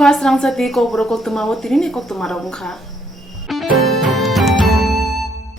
Tungka serang sati kau berokok temawa tini kok temarau ngka.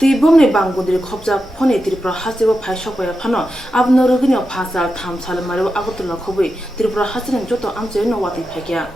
Tibum ni bangku dari khobja phone Tripura hasibo phai shokya phano abno rogini phasal tham sal maru agotula khobui Tripura hasirin joto amche no wati phakya.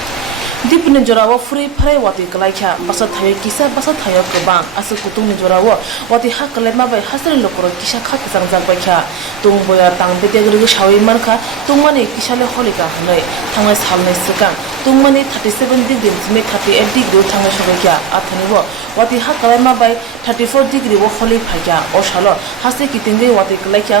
Dipne jorawo free phare wati kalaikha basa thayo kisa basa thayo kobang asu kutung ni jorawo wati hakale mabai hasre lokoro kisa kha kisang jang baikha tung boya tang bete gru shawi markha tungmani kisale holika hanai thangai salnai sikang tungmani 37 degree me 38 degree thangai shobekya athanibo wati hakale mabai 34 degree wo holi phakya oshalo hase kitinge wati kalaikha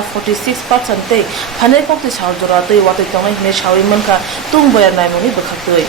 46% te phane pokti shal jora te wati tangai me shawi markha tung boya naimoni bakhaktoi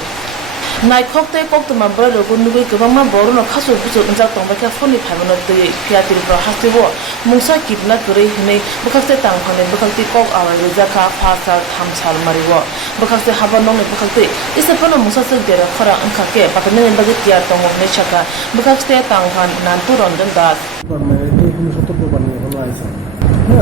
Naikokte kok teman berada gunung kebangma baru nak kasus busuk enjak tong mereka phone phaiban tei piatir pro hasibo mungsa kidna kore hine bekakte tang phane bekakte kok awal jaka phasal thamsal mariwo bekakte habanong bekakte isapano mungsa se dera khara angkhake patane bagi tiar tong ne chaka bekakte tang phan nantu ranjan das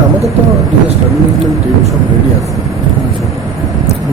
আমাদের তো disaster management team সব ready আছে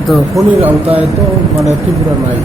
তো ফোনের আওতায় তো মানে ত্রিপুরা নাই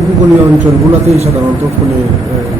উপকূলীয় অঞ্চলগুলোতেই সাধারণত ফোনে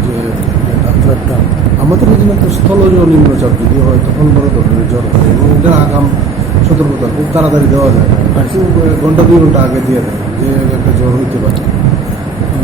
যে আক্রান্তটা আমাদের এখানে তো স্থলজ নিম্নচাপ যদি হয় তখন বড় ধরনের জ্বর হয় এবং এটা আগাম সতর্কতা খুব তাড়াতাড়ি দেওয়া যায় না ঘন্টা 2 ঘন্টা আগে দিয়ে দেয় যে একটা জ্বর হইতে পারে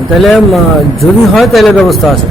তাহলে যদি হয় তাহলে ব্যবস্থা আছে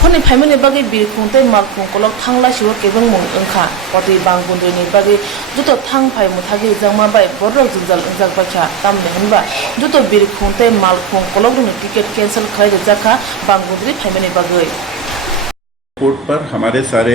Phone phaiman bagi bir khungte mal khung kolok thangla siwa kebang mong engkha poti bangbundre ni bagi joto thang phai muthagi jangma bai borok jinjal engjak bakha tamne hanba joto bir khungte mal khung kolok ni ticket cancel khai jakha bangbundre phaiman bagi airport पर हमारे सारे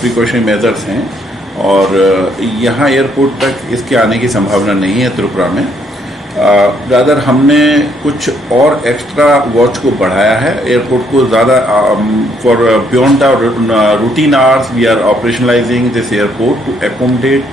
precaution measures हैं और यहाँ airport तक इसके आने की संभावना नहीं है त्रिपुरा में रादर हमने कुछ और एक्स्ट्रा वॉच को बढ़ाया है एयरपोर्ट को ज़्यादा for beyond the routine hours we are operationalising this airport to accommodate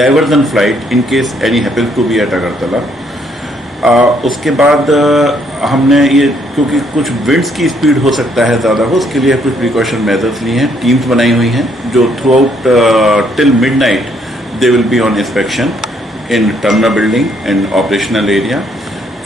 diversion flight in case any happen to be at Agartala उसके बाद हमने ये क्योंकि कुछ विंड्स की स्पीड हो सकता है ज़्यादा हो उसके लिए कुछ प्रिकॉशन मेजर्स लिए हैं टीम्स बनाई हुई हैं जो through out till midnight they will be on inspection in terminal building and operational area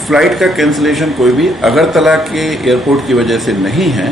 flight का कैंसिलेशन कोई भी अगरतला के एयरपोर्ट की वजह से नहीं है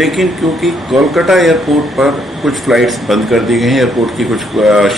लेकिन क्योंकि कोलकाता एयरपोर्ट पर कुछ फ्लाइट्स बंद कर दी गई हैं एयरपोर्ट की कुछ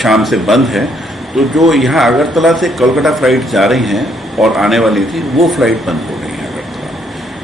शाम से बंद है तो जो यहाँ अगरतला से कोलकाता फ्लाइट जा रही हैं और आने वाली थी वो फ्लाइट बंद हो गई है अगरतला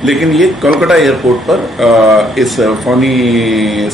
लेकिन ये कोलकाता एयरपोर्ट पर इस फनी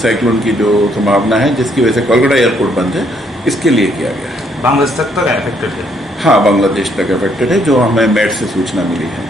साइक्लोन की जो संभावना है जिसकी वजह से कोलकाता एयरपोर्ट बंद है इसके लिए किया गया है बांग्लादेश तक अफेक्टेड है हाँ बांग्लादेश तक अफेक्टेड है जो हमें मेट से सूचना मिली है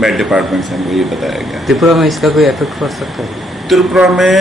मेट डिपार्टमेंट से हमको ये बताया गया त्रिपुरा में इसका कोई इफेक्ट पड़ सकता है त्रिपुरा में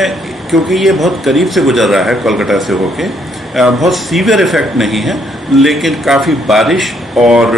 क्योंकि ये बहुत करीब से गुजर रहा है कोलकाता से होके बहुत सीवियर इफेक्ट नहीं है लेकिन काफ़ी बारिश और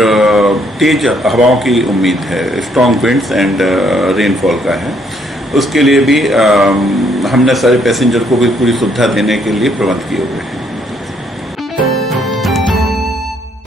तेज हवाओं की उम्मीद है स्ट्रॉन्ग विंड्स एंड रेनफॉल का है उसके लिए भी हमने सारे पैसेंजर को भी पूरी सुविधा देने के लिए प्रबंध किए हुए हैं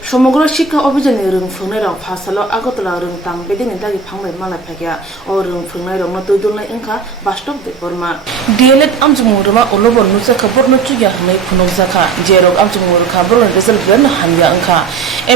সমগ্র শিক্ষা অভিযানে রংফুংনাই রং ফাসালো আগতলা রং তাং বেদিনি দাগি ফাংবাই মালাই ফাগিয়া ও রংফুংনাই রং নতুই দুলনাই ওংখা বাস্তব দে বর্মা ডিএলএড আমজুমুরমা অলবন নুসা খবর নুচুয়া হনাই খুনক জাখা জেরক আমজুমুর খবর রেজাল্ট বেন হানিয়া ওংখা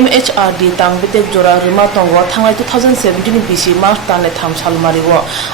MHRD তাং বেতেক জোড়া রিমা তঙ্গ থাঙ্গাই 2017 বিসি মার্চ তানে থাম সাল মারিব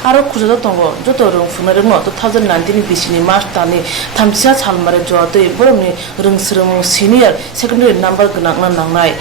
আরো খুজা তঙ্গ যত রংফুংনাই রং 2019 বিসিনি মার্চ তানে থামসিয়া সাল মারে জতে বরমনি রংসরং সিনিয়র সেকেন্ডারি নাম্বার গনাং নাংনাই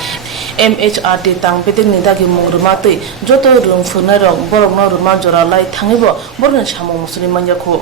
MHRD tang betek ni dagi mungruma tei joto rungfunai rok borokno ruma jora lai thangibo borne samong musuni manjakho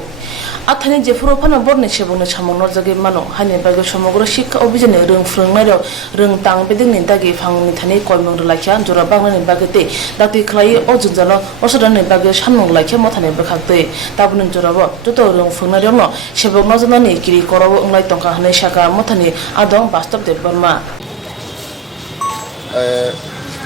athani jefuro phana borne sebongno samong norjage mano hani bagi সমগ্র শিক্ষা অভিযানে রংফুংনাই rok rung tang betek ni dagi phangni thani koimong lakhya jora bangnani bagete dati khlai o junjalo osodani bagi samong lakhya mothane bakhakte tabun jorabo joto rungfunai rok no sebongno janani kiri korobo onglai tongka hanai saka mothani adong bastob de barma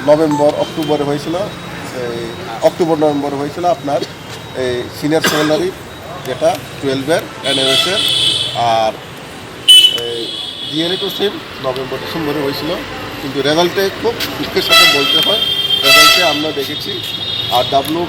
November অক্টোবরে হয়েছিল October নভেম্বরে হয়েছিল আপনার এই senior secondary যেটা 12-এর NMS-এর আর DLA two সিম November ডিসেম্বরে হয়েছিল কিন্তু রেজাল্টে খুব দুঃখের সাথে বলতে হয় রেজাল্টে আমরা দেখেছি আর ডাব্লিউ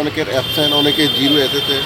অনেকের অ্যাবসেন্ট অনেকের জিরো এসেছে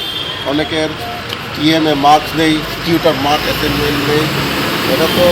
অনেকের ইএমএ মার্কস নেই টিউটার মার্ক অ্যাসাইনমেন্ট নেই এটা তো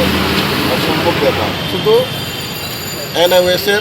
সম্ভব ব্যাপার, শুধু এনএওএসের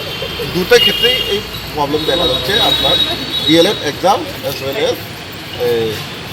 দুটো ক্ষেত্রেই এই প্রবলেম দেখা যাচ্ছে, আপনার DElEd exam as well as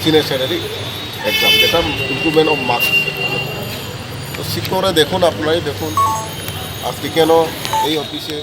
senior secondary exam, যেটা ইমপ্রুভমেন্ট অফ মার্কস। তো শিক্ষকরা দেখুন, আপনারাই দেখুন আজকে কেন এই অফিসে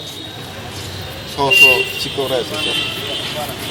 সহস্র শিক্ষকরা এসেছে।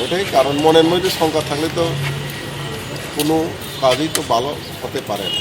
এটাই কারণ, মনের মধ্যে শঙ্কা থাকলে তো কোনো কাজই তো ভালো হতে পারে না।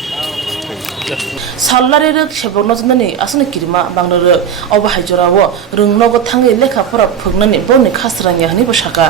salari rek sebokno jnani asuni kirma bangno rek obahai jorao rungnogo thangi lekha pora phugnani boni khasrangya hani bosaka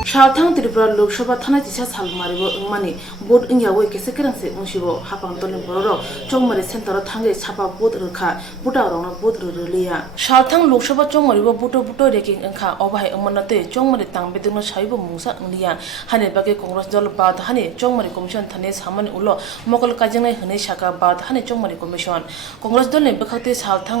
Southern Tripura Lok Sabha Thana Tisa Salmaribo Mani Board Inyawe Kesekeranse Mushibo Hapang Tolin Bororo Chongmari Center Tangi Sapa Board Ruka Buta Rona Board Rulia Southern Lok Sabha Chongmaribo Buto Buto Reking Enka Obahai Amanate Chongmari Tang Bedino Shaibo Musa Ndia Hane Bage Congress Dol Bad Hane Chongmari Commission Thanes Hamani Ulo Mokol Kajane Hane Shaka Bad Hane Chongmari Commission Congress Dol Bekate Southern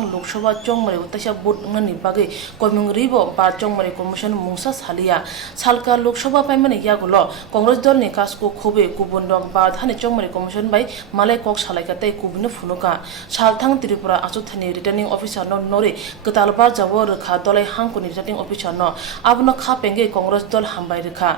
Lok Sabha Chongmari Utasha Board Ngani Bage Komung Ribo Bad Chongmari Commission Musa Salia Salka Lok Sabha পাইমানে ইয়াগুলো Congress দল নি কাজকো খুবে কুবন্ডং বা ধানে চংমারি commission বাই মালাই কক সালাইকাতে কুবিনো ফুনুকা সালথাং ত্রিপুরা আচুথানি রিটার্নিং অফিসার নরে গতালবা জাবো রখা দলাই হাংকুনি রিটার্নিং অফিসার ন আবনো খা পেঙ্গে কংগ্রেস দল হামবাই রেখা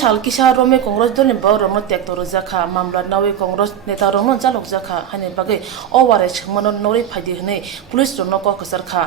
সাল কিসা রমে কংগ্রেস দল নি ব রমন ত্যাক্তর জাখা মামলা নাওয়ে কংগ্রেস নেতা রমন জালক জাখা হানে বাগে ওয়ারে ছমন নরে ফাইদি হনে পুলিশ জন্য ক কসারখা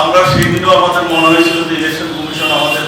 আমরা সেই দিনও আমাদের মনে হয়েছিল যে ইলেকশন কমিশন আমাদের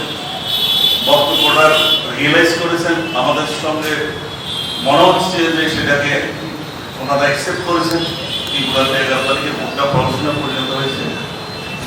বক্তব্যটা রিয়েলাইজ করেছেন, আমাদের সঙ্গে মনে হচ্ছে যে সেটাকে ওনারা অ্যাকসেপ্ট করেছেন। ত্রিপুরাতে 11 তারিখে ভোটটা প্রফেশনাল পরিণত হয়েছে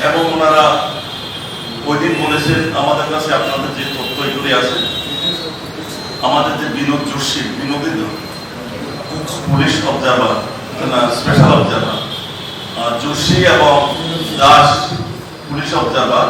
এবং ওনারা ওই দিন বলেছেন আমাদের কাছে আপনাদের যে তথ্য এগুলি আছে, আমাদের যে বিনোদ যোশী, বিনোদিত police observer, special observer Joshi এবং দাস পুলিশ অবজারভার,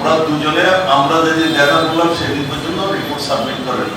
ওরা দুজনে আমরা যে দেখা করলাম সেদিন পর্যন্ত রিপোর্ট সাবমিট করেন।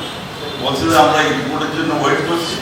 বলছে যে আমরা এই রিপোর্টের জন্য ওয়েট করছি,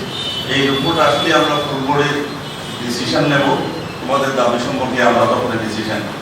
এই রিপোর্ট আসলে আমরা ফুল বোর্ডে ডিসিশন নেব, তোমাদের দাবি সম্পর্কে আমরা তখন ডিসিশন নেব।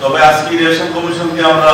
তবে আজকে ইলেকশন কমিশনকে আমরা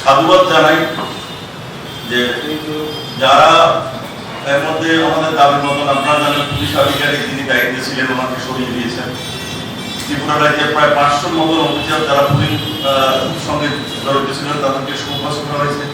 সাধুবাদ জানাই যে যারা এর মধ্যে আমাদের দাবি মতন, আপনারা জানেন পুলিশ আধিকারিক যিনি দায়িত্বে ছিলেন ওনাকে সরিয়ে দিয়েছেন। ত্রিপুরা রাজ্যের প্রায় 500 মতো অফিসার যারা পুলিশ সঙ্গে জড়িত ছিলেন তাদেরকে সুপারিশ করা হয়েছে,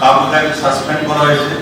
কাউকে সাসপেন্ড করা হয়েছে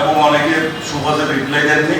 এবং অনেকে সুপারিশের রিপ্লাই দেননি,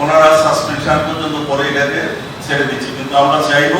ওনারা সাসপেনশন পর্যন্ত পরে এটাকে ছেড়ে দিচ্ছে। কিন্তু আমরা চাইব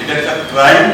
এটা একটা ক্রাইম,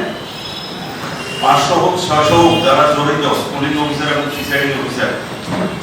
500 হোক 600 হোক যারা জড়িত পুলিশ অফিসার এবং প্রিসাইডিং অফিসার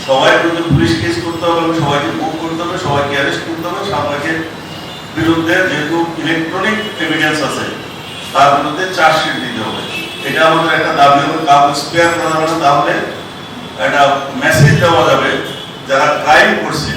সবাই কিন্তু পুলিশ কেস করতে হবে, সবাইকে বুক করতে হবে, সবাইকে অ্যারেস্ট করতে হবে, সবাইকে বিরুদ্ধে যেহেতু ইলেকট্রনিক এভিডেন্স আছে তার বিরুদ্ধে চার্জশিট দিতে হবে। এটা আমাদের একটা দাবি হবে, কাউকে স্পেয়ার করা যাবে না। তাহলে একটা মেসেজ দেওয়া যাবে যারা ক্রাইম করছে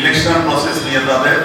ইলেকশন প্রসেস নিয়ে, তাদের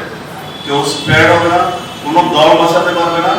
কেউ স্পেয়ার হবে না, কোনো দল বাঁচাতে পারবে না।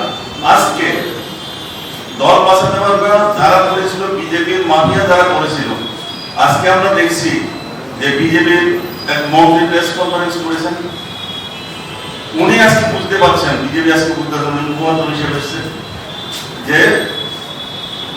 আজকে দল বাঁচাতে পারবে না যারা করেছিল, বিজেপির মাফিয়া যারা করেছিল। আজকে আমরা দেখছি যে বিজেপির এক মন্ত্রী প্রেস কনফারেন্স করেছেন, উনি আজকে বুঝতে পারছেন, বিজেপি আজকে বুঝতে পারছেন, মুখ্যমন্ত্রী হিসেবে এসেছে যে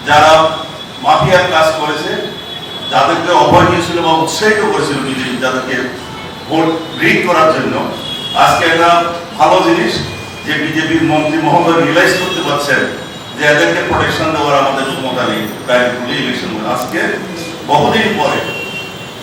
যারা মাফিয়ার কাজ করেছে, যাদেরকে অভয় দিয়েছিল বা উৎসাহিত করেছিল বিজেপি যাদেরকে ভোট রিগ করার জন্য, আজকে একটা ভালো জিনিস যে বিজেপির মন্ত্রী মহোদয় রিয়েলাইজ করতে পারছেন যে এদেরকে প্রোটেকশন দেওয়ার আমাদের ক্ষমতা নেই। প্রাইভেটলি ইলেকশন আজকে বহুদিন পরে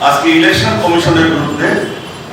আজকে ইলেকশন কমিশনের বিরুদ্ধে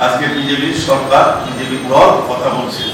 আজকে বিজেপির সরকার, বিজেপি দল কথা বলছে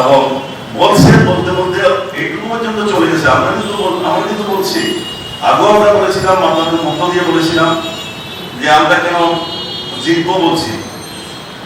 এবং বলছে বলতে বলতে এইটুকু পর্যন্ত চলে গেছে। আমরা কিন্তু বলছি, আগেও আমরা বলেছিলাম, আপনাদের মধ্য দিয়ে বলেছিলাম যে আমরা কেন জিতবো বলছি,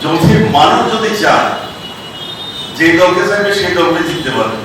যদি মানুষ যদি চায় যে দলকে চাইবে সেই দলকে জিততে পারবে।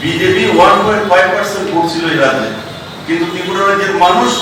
বিজেপি 1.5% ভোট ছিল এই রাজ্যে, কিন্তু ত্রিপুরা রাজ্যের মানুষ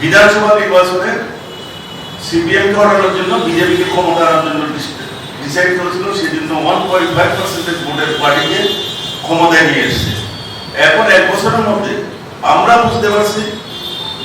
বিধানসভা নির্বাচনে সিপিএম কে হটানোর জন্য, বিজেপিকে ক্ষমতা আনার জন্য ডিসাইড করেছিল। সেই জন্য 1.5% ভোটের পার্টিকে ক্ষমতায় নিয়ে এসেছে। এখন 1 বছরের মধ্যে আমরা বুঝতে পারছি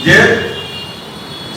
যে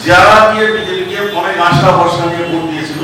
যারা বিজেপিকে অনেক আশা ভরসা নিয়ে ভোট দিয়েছিল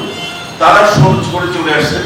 তারা সহজ করে চলে আসছে।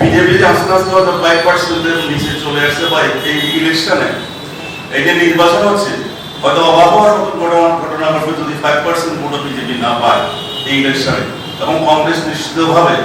বিজেপি আস্তে আস্তে হয়তো 5%-এর নিচে চলে আসছে বা এই ইলেকশনে এই যে নির্বাচন হচ্ছে হয়তো অবাক হওয়ার মতো ঘটনা ঘটবে যদি 5% ভোটও বিজেপি না পায় এই ইলেকশনে। এবং কংগ্রেস নিশ্চিতভাবে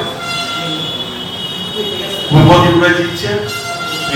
পূর্ব ত্রিপুরায় জিতছে।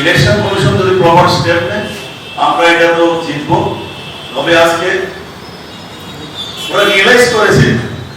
ইলেকশন কমিশন যদি প্রপার স্টেপ নেয় আমরা এটা তো জিতবো। তবে আজকে ওরা রিয়েলাইজ করেছে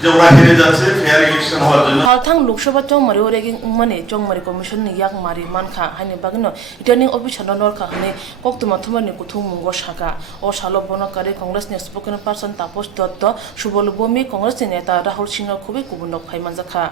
যে ওরা হেরে যাচ্ছে ফেয়ার ইলেকশন হওয়ার জন্য। Halthang Lok Sabha chongmari oreging umane chongmari commission ni yak mari mankha haine bagino returning official nor kha hane koktuma thumani kuthum mungo shaka o shalo bonokari congress ni spoken person Tapos Dotto Subol Bomi congress ni neta Rahul Singh খুবই কুবনক ফাইমানজাখা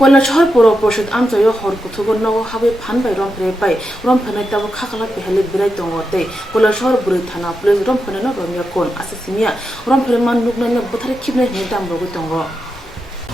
কৈলাসহর পৌর পরিষদ আমজয় হর কুথুগর নগ হাবে ফানবাই রমফেরে পাই রমফেনে দাবো খাখালা বেহালে বিরাই দঙতে কৈলাসহর বুড়ি থানা police রমফেনে রমিয়া কোন আছে সিমিয়া রমফেরে মান নুকনাইনে বুথারে খিবনে হে দাম রগৈ দङ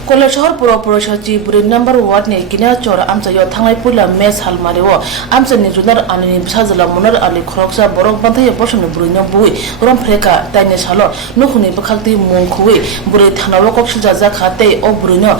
কৈলাসহর পৌর পরিষদ বুড়ি number ward ni gina chor amjayo thangai pula mes halmareo amjani junar anini sajala monar ali khoroksa borok banthai bosone buড়i no bui romfreka taine salo nukhuni bakhakti mungkhui buড়i thanao koksilja jakhate o buড়i no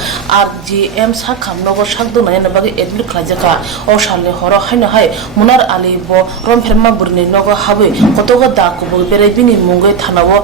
RGM sakham nogo sakdo nane bagi admit khlajaka o sale horo haino hai monar ali bo romferma buড়i nogo habi kotogo da kubo berai bini mungoi thanao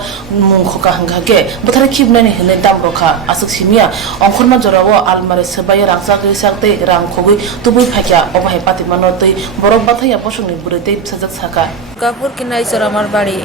mungkhoka hangake buthare khibnani hene dam rokha asuk simia অংখরমা জরাবো আলমারে সেবাই রাংসাগৈ সাকতে রাং খগৈ তুবুই ফাইকা অবাহে পাতিমানো তৈ বরক বাথাইয়া পসংনি বুড়িতে সাজাক সাকা কাপুর কিনাইছর আমার বাড়ি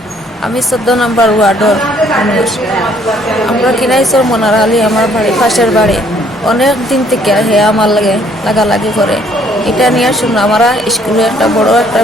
আমি 14 নম্বর ওয়ার্ডর আমরা কিনাইছর মনার আলী আমার বাড়ি পাশের বাড়ি অনেক দিন থেকে হে আমার লাগে লাগালাগি করে এটা নিয়ে শুনো আমরা স্কুলে একটা বড় একটা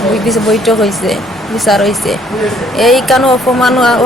বৈঠক হয়েছে বিচার হয়েছে এই কারণে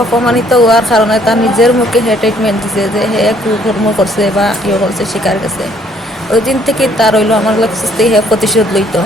অপমানিত হওয়ার কারণে তার নিজের মুখে হে ট্রিটমেন্ট দিছে যে হে কুকর্ম করছে বা ইয়ে করছে স্বীকার গেছে ওই দিন থেকে তার হইলো আমার লাগছে হে প্রতিশোধ লইতো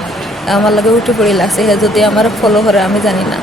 আমার লাগে উঠে পড়ে লাগছে হে যদি আমার ফলো করে আমি জানি না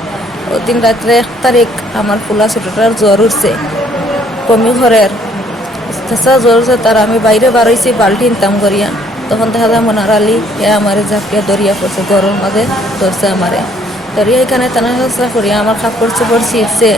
ওই দিন রাত্রে 1 তারিখ আমার পোলা ছোটটার জ্বর উঠছে কমি ঘরের জ্বর উঠছে তার আমি বাইরে বার হয়েছি বাল্টি ইনতাম করিয়া তখন দেখা যায় মনার আলী এ আমার ঝাঁপিয়া দরিয়া পড়ছে গরুর মাঝে ধরছে আমারে দরিয়া এখানে টানা হেঁচড়া করিয়া আমার কাপড় চোপড় ছিঁড়ছে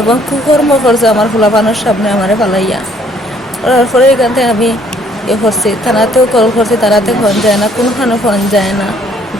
এবং কুকর্ম করছে আমার ফুলাপানোর সামনে আমারে ফালাইয়া তারপরে এখান থেকে আমি এ করছি থানাতেও কল করছি তারাতে ফোন যায় না কোনোখানে ফোন যায় না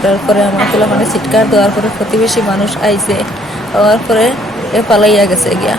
তারপরে আমার ফুলাপানে চিৎকার দেওয়ার পরে প্রতিবেশী মানুষ আইছে হওয়ার পরে এ পালাইয়া গেছে গিয়া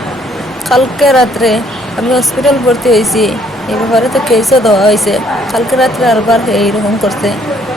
কালকে রাত্রে আমি হসপিটাল ভর্তি হয়েছি এই ব্যাপারে তো কেসও দেওয়া হয়েছে কালকে রাত্রে আরবার এইরকম করছে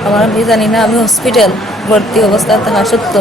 আমার আমি জানি না আমি হসপিটাল ভর্তি অবস্থা থাকা সত্য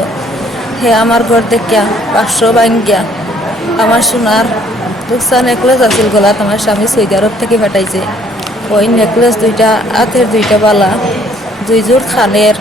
হে আমার ঘর দেখিয়া 500 ভাঙ্গিয়া আমার সোনার রূপসা নেকলেস আছিল গলাত আমার স্বামী সৌদি আরব থেকে পাঠাইছে ওই নেকলেস 2টা হাতের 2টা বালা 2 জোড় খানের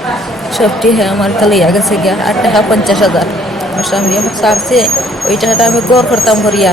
সবটি হে আমার তালিয়া গেছে গিয়া 8 টাকা 50,000 আমার স্বামী সারছে ওই টাকাটা আমি গড় করতাম ভরিয়া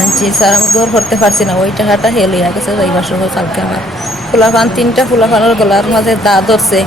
আনছি স্যার আমি গড় করতে পারছি না ওই টাকাটা হে লইয়া গেছে যাইবার সময় কালকে আমার ফুলাফান 3টা ফুলাফানের গলার মাঝে দা ধরছে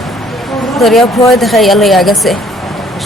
ধরিয়া ভয় দেখাইয়া লইয়া গেছে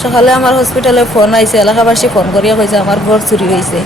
সকালে আমার হসপিটালে ফোন আইছে এলাকাবাসী ফোন করিয়া কইছে আমার ঘর চুরি হয়েছে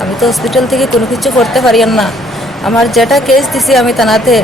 আমি তো হসপিটাল থেকে কোনো কিছু করতে পারি না আমার যেটা কেস দিছি আমি থানাতে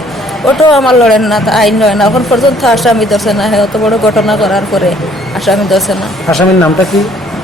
ওটাও আমার লড়েন না আইন লড়ে না এখন পর্যন্ত আসামি ধরছে না হ্যাঁ অত বড় ঘটনা করার পরে আসামি ধরছে না আসামির নামটা কি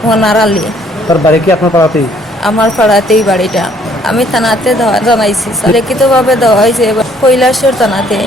মনার আলী তার বাড়ি কি আপনার পাড়াতেই আমার পাড়াতেই বাড়িটা আমি থানাতে জানাইছি লিখিতভাবে দেওয়া হয়েছে কৈলাসর থানাতে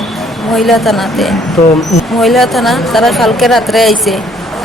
মহিলা থানাতে তো মহিলা থানা তারা কালকে রাত্রে আইছে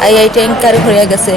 আইটা ইনকোয়ারি হয়ে গেছে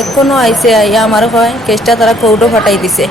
এখনো আইছে আইয়া আমার হয় কেসটা তারা কোর্টও ফাটাই দিছে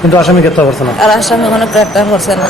কিন্তু আসামি গ্রেপ্তার করছে না আর আসামি এখনো গ্রেপ্তার করছে না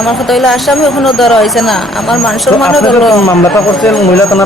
আমার কথা হইলো আসামি এখনো ধরা হয়েছে না আমার মান সম্মানও গেল মামলাটা করছেন মহিলা থানা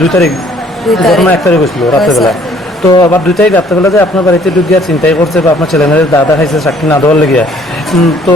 2 তারিখ ঘটনা 1 তারিখ হয়েছিল রাত্রেবেলা তো আবার 2 তারিখ রাত্রেবেলা যে আপনার বাড়িতে ঢুকিয়া চিন্তাই করছে বা আপনার ছেলেমেয়েদের দাদা খাইছে সাক্ষী না দেওয়ার লেগিয়া তো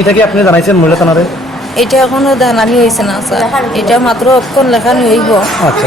এটা কি আপনি জানাইছেন মহিলা থানারে এটা এখনো জানানি হয়েছে না স্যার এটা মাত্র অক্ষণ লেখানি হইব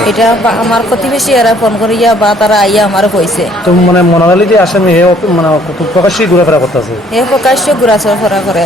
এটা আমার প্রতিবেশী এরা ফোন করিয়া বা তারা আইয়া আমার কইছে তো মানে মনালি যে আসামি হে মানে প্রকাশ্যই ঘোরাফেরা করতেছে হে প্রকাশ্য ঘোরাফেরা করে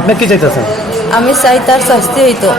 আপনি কি চাইতেছেন আমি চাই তার শাস্তি হইতো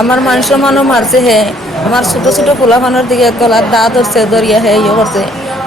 আমার মান সম্মানও মারছে হে আমার ছোট ছোট পোলাপানোর দিকে গলার দা ধরছে ধরিয়া হে ইয়ে করছে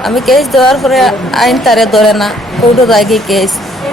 আমি কেস দেওয়ার পরে আইন তারে ধরে না কোর্টও যায় কি কেস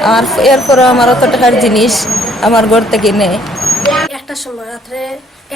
আমার এরপরে আমার অত টাকার জিনিস আমার ঘর থেকে নেয় একটা সময় রাত্রে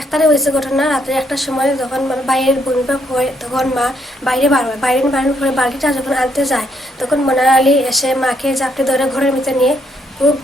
1 তারিখ হয়েছে ঘটনা রাত্রে একটা সময় যখন বাইরের বমিভাব হয় তখন মা বাইরে বার হয় বাইরে বাড়ানোর পরে বালতিটা যখন আনতে যায় তখন মনার আলী এসে মাকে জাপটে ধরে ঘরের ভিতরে নিয়ে খুব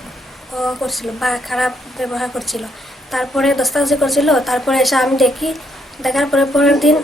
করছিল বা খারাপ ব্যবহার করছিল তারপরে দস্তাবেজি করছিল তারপরে এসে আমি দেখার পরে পরের দিন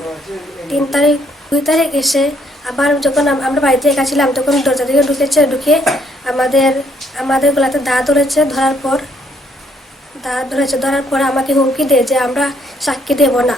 3 তারিখ 2 তারিখ এসে আবার যখন আমরা বাড়িতে একা ছিলাম তখন দরজা থেকে ঢুকে আমাদের গলাতে দা ধরেছে ধরার পর ধরেছে, ধরার পরে আমাকে হুমকি দেয় যে আমরা সাক্ষী দেব না,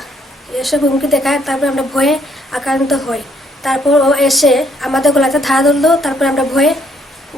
এসব হুমকি দেখায়। তারপরে আমরা ভয়ে আক্রান্ত হই। তারপর ও এসে আমাদের গলাতে ধারা ধরলো। তারপরে আমরা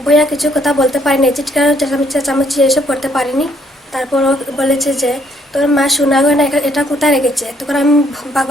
ভয়ে কিছু কথা বলতে পারিনি, চিৎকার চেঁচামেচি এসব করতে পারিনি। তারপর ও বলেছে যে তোর মা সোনা গয়না এটা কোথায় রেখেছে। তখন আমি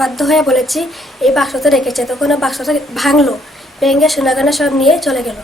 বাধ্য হয়ে বলেছি এই বাক্সতে রেখেছে। তখন ও বাক্সটা ভাঙলো, ভেঙে সোনা গয়না সব নিয়ে চলে গেল।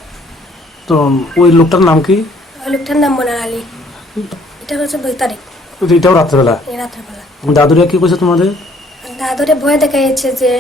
তো ওই লোকটার নাম কি? ওই লোকটার নাম মনার আলী। এটা হচ্ছে 2 তারিখ, এটাও রাত্রেবেলা? এই রাত্রেবেলা। দাদুরা কি কইছে তোমাদের? দাদুরে ভয় দেখাইছে যে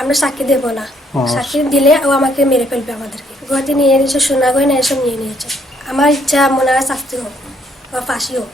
আমরা সাক্ষী দেব না, সাক্ষী দিলে ও আমাকে মেরে ফেলবে আমাদেরকে। গতি নিয়ে নিয়েছে, সোনা গয়না এসব নিয়ে নিয়েছে। আমার ইচ্ছা মনার শাস্তি হোক বা ফাঁসি হোক।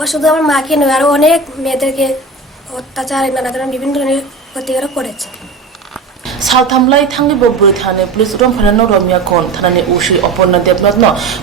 ও শুধু আমার মাকে নয়, আরও অনেক মেয়েদেরকে অত্যাচার নানা ধরনের বিভিন্ন ধরনের ক্ষতিকারক করেছে। সালথামলাই থাঙ্গি বব্বুরি থানে পুলিশ রম ফানানো রমিয়া খন থানানি উশি অপর্ণা দেবনাথ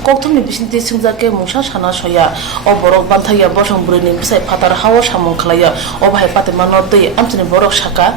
কক্থমনি বিসিন্তি সিংজাকে মুসা সানা সয়া ও বরক বান্থাইয়া বসং বুরিনি বিসাই ফাতার হাওয়া সামং খালাইয়া ও ভাই পাতে মানো দই আমচনি বরক শাখা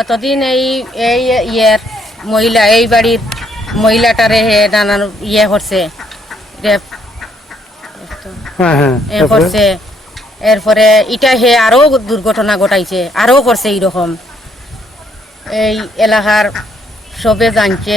অতদিন এই ইয়ের মহিলা, এই বাড়ির মহিলাটারে হে নানান ইয়ে করছে, রেপ করছে। এরপরে এটা হে আরো দুর্ঘটনা ঘটাইছে, আরো করছে এইরকম। এই এলাকার সবে জানছে।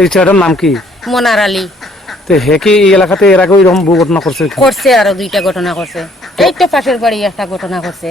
এই ছেলেটার নাম কি? মনার আলী। তো হে কি এই এলাকাতে এর আগে এরকম ঘটনা করছে? করছে, আরো 2টা ঘটনা করছে। এই তো পাশের বাড়ি একটা ঘটনা করছে।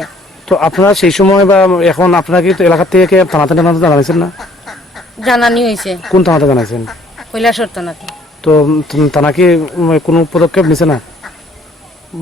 তো আপনারা সেই সময় বা এখন আপনারা কি এলাকা থেকে থানাতে জানাইছেন না? জানানি হয়েছে। কোন থানাতে জানাইছেন? কৈলাসর থানাতে। তো থানা কি কোনো পদক্ষেপ নিছে না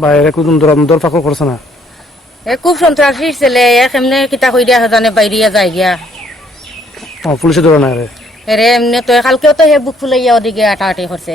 বা এর কোনো দরফাকর করছে না? খুব সন্ত্রাসী ছেলে, এমনি কিতা কইরা জানে বাইরিয়া যায় গিয়া। পুলিশে ধরে না রে? এরে এমনি তো কালকেও তো হে বুক ফুলাইয়া ওদিকে আটাআটি করছে।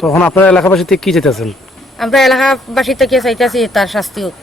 তখন আপনারা এলাকাবাসী থেকে কি চাইতেছেন? আমরা এলাকাবাসী থেকে চাইতেছি তার শাস্তি হোক।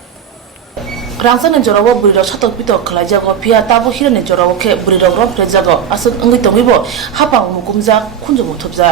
রাংসানে জরাবো বুড়ির সাতক পিতক খালাই যাগো ফিয়া তাবো হিরানি জরাবো খে বুড়ির রং ফ্রে যাগো আসুক অঙ্গি তঙ্গিবো হাপাং মুকুমজা খুঞ্জু মুথুবজা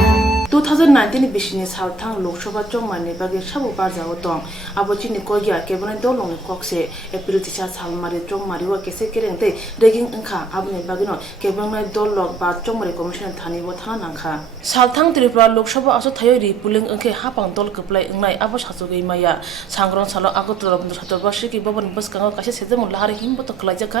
2019 बिसिनि सालथां लोकसभा चंमानि बागे साबु बाजाव दं आबोचिनि कोगिया केबने दलंनि कक्से एप्रिल तिसा सालमारि चंमारि वा केसे केरेंते रेगिं अंखा आबनि बागिनो केबने दलक बा चंमारि कमिसन थानिबो थाना नांखा सालथां त्रिपुरा लोकसभा आसो थायो रि पुलिं अंखे हापां दल कप्लाय अंगनाय आबो सासुगै माया सांग्रं सालो आगतला बन्द सातरबासिकि बबन बसकांगा कासे सेजमु लाहारि हिमबो खलायजाखा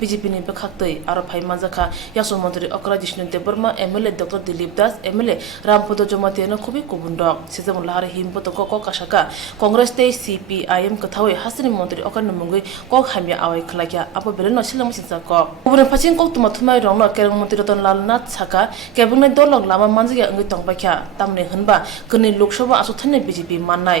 बीजेपीनि बखाक्तै आरो फाइमा जाखा यासो मन्त्रि अकरा जिष्णु देबबर्मा एमएलए डॉक्टर दिलीप दास एमएलए रामपद जमातियानो खुबि कुबुंडक सेजमु लाहारि हिमबो क कासाका कांग्रेस ते सीपीआईएम कथावै हासिनि मन्त्रि अकरन मुंगै क हामिया आवाय खलाया आबो बेरेनो सिलम सिनसाक गुबुन फाचिन क तुमा थुमाय रंनो केरं मन्त्रि रतन लाल नाथ साका केबने दलक लामा मानजिया अंगै तंबाख्या तामने हनबा कनि लोकसभा आसुथाने बीजेपी माननाय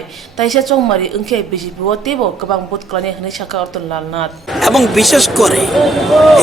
ताइसा चंमारि अंखे बीजेपी ও তেবো গবাং বুত ক্লানে হনে শাখা রতন লাল নাথ এবং বিশেষ করে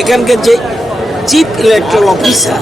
এখানকার যে চিফ ইলেকট্রাল অফিসার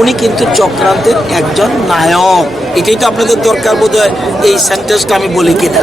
উনি কিন্তু চক্রান্তের একজন নায়ক। এটাই তো আপনাদের দরকার বোধহয় এই সেন্টেন্সটা আমি বলি কিনা।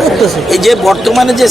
এই যে বর্তমানে যে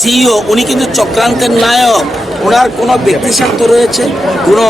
সিইও উনি কিন্তু চক্রান্তের নায়ক। ওনার কোনো ব্যক্তি স্বার্থ রয়েছে, কোনো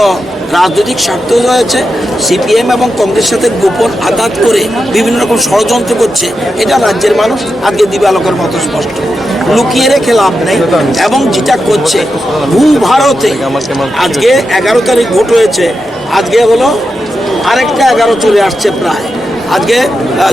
রাজনৈতিক স্বার্থ রয়েছে। সিপিএম এবং কংগ্রেসের সাথে গোপন আঘাত করে বিভিন্ন রকম ষড়যন্ত্র করছে। এটা রাজ্যের মানুষ আজকে দিবালোকের মতো স্পষ্ট, লুকিয়ে রেখে লাভ নেই। এবং যেটা করছে ভারতে আজকে 11 তারিখ ভোট হয়েছে, আজকে হলো আরেকটা 11 চলে আসছে প্রায়, আজকে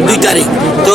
2 তারিখ, তো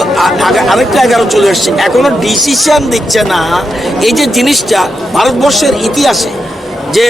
আরেকটা 11 চলে আসছে, এখনো ডিসিশন দিচ্ছে না। এই যে জিনিসটা ভারতবর্ষের ইতিহাসে যে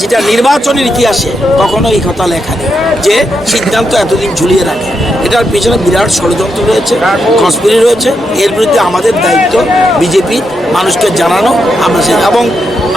যেটা নির্বাচনের ইতিহাসে কখনো এই কথা লেখা নেই যে সিদ্ধান্ত এতদিন ঝুলিয়ে রাখে। এটার পিছনে বিরাট ষড়যন্ত্র রয়েছে, কনস্পিরেসি রয়েছে। এর বিরুদ্ধে আমাদের দায়িত্ব বিজেপি মানুষকে জানানো। আমরা এবং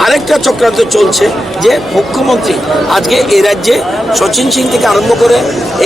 আরেকটা চক্রান্ত চলছে যে মুখ্যমন্ত্রী আজকে এই রাজ্যে শচীন সিং থেকে আরম্ভ করে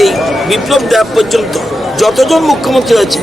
এই বিপ্লব দেব পর্যন্ত যতজন মুখ্যমন্ত্রী হয়েছে,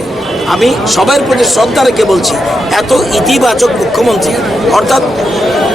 আমি সবার প্রতি শ্রদ্ধা রেখে বলছি, এত ইতিবাচক মুখ্যমন্ত্রী অর্থাৎ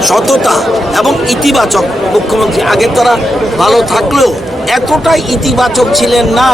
সততা এবং ইতিবাচক মুখ্যমন্ত্রী আগে তারা ভালো থাকলেও এতটাই ইতিবাচক ছিলেন না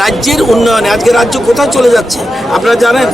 রাজ্যের উন্নয়নে। আজকে রাজ্য কোথায় চলে যাচ্ছে আপনারা জানেন।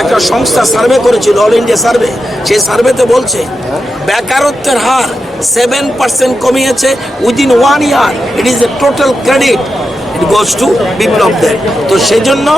একটা সংস্থা সার্ভে করেছিল, অল ইন্ডিয়া সার্ভে, সেই সার্ভেতে বলছে বেকারত্বের হার 7% কমিয়েছে within 1 year. It is a total credit, it goes to Biplab Deb. তো সেজন্য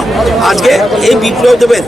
আজকে এই বিপ্লব দেবের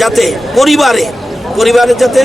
যাতে পরিবারে যাতে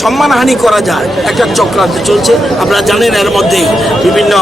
সম্মানহানি করা যায় একটা চক্রান্ত চলছে। আপনারা জানেন এর মধ্যেই বিভিন্ন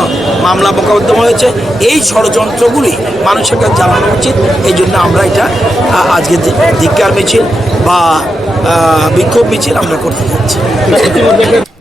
মামলা মোকদ্দমা হয়েছে। এই ষড়যন্ত্রগুলি মানুষের কাছে জানানো উচিত। এই জন্য আমরা এটা আজকে ধিক্কার মিছিল বা বিক্ষোভ মিছিল আমরা করতে যাচ্ছি।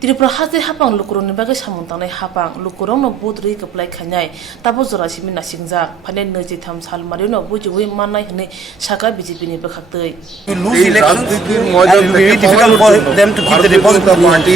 Tripura hati hapang lukurong bagai samuntanai hapang lukurong no budri keplai khanyai tabo jorasi min nasingjak phane neji tham sal marino bujui manai hne saka BJP ni bakhaktei to lose election and it will be difficult for them to keep the deposit of party.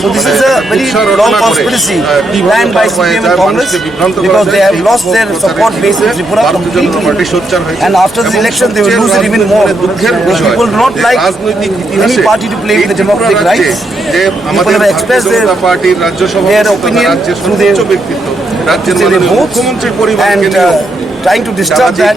So this is a very long conspiracy planned by CPM and Congress because they have lost their support base in Tripura completely, and after this election they will lose it even more. People do not like any party to play with the democratic rights. People have expressed their opinion through their votes, and trying to disturb that,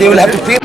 they will have to pay.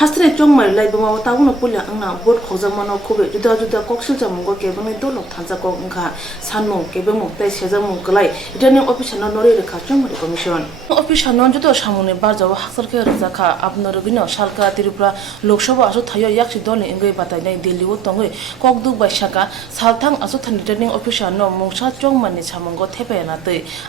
Hastre chongmai lai bama tauna pulya angna bot khojamano khobe juda juda koksil jamungo kebani dolok thansa ko ngha sanno kebemo tai sejamu glai returning officer no nori rekha chongmai commission officer non judo samone barjawa haksar ke rakha apnar bino salka Tripura lok sabha asu thayo yakshi dole ingoi batai nai Delhi o tongoi kokduk bai saka salthang asu than returning officer no mungsa chongmai ni samungo thepe na tei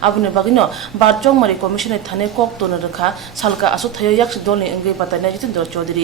abune bagino bar chongmai commission thane kok ton rakha salka asu thayo yakshi dole ingoi batai nai Jitendra Chaudhary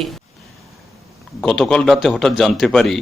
গতকাল রাতে হঠাৎ জানতে পারি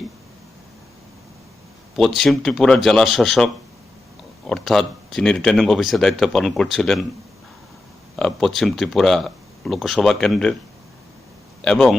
পশ্চিম ত্রিপুরার জেলা শাসক অর্থাৎ যিনি রিটার্নিং অফিসে দায়িত্ব পালন করছিলেন পশ্চিম ত্রিপুরা লোকসভা কেন্দ্রের এবং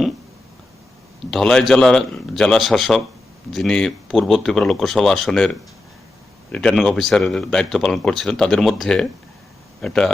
ধলাই জেলার জেলা শাসক যিনি পূর্ব ত্রিপুরা লোকসভা আসনের রিটার্নিং অফিসারের দায়িত্ব পালন করছিলেন তাদের মধ্যে একটা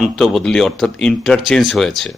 আন্তঃবদলি অর্থাৎ ইন্টারচেঞ্জ হয়েছে।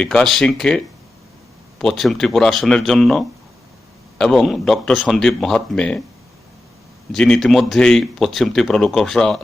বিকাশ সিংকে পশ্চিম ত্রিপুরা আসনের জন্য এবং ডক্টর সন্দীপ মহাত্মে যিনি ইতিমধ্যেই পশ্চিম ত্রিপুরা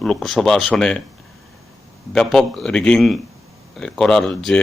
লোকসভা আসনে ব্যাপক রিগিং করার যে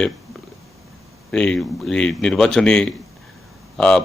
এই নির্বাচনী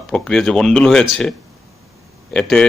প্রক্রিয়া যে বন্ডল হয়েছে এতে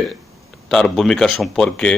তার ভূমিকা সম্পর্কে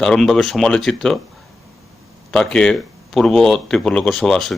দারুণভাবে সমালোচিত, তাকে পূর্ব ত্রিপুরা লোকসভা আসনে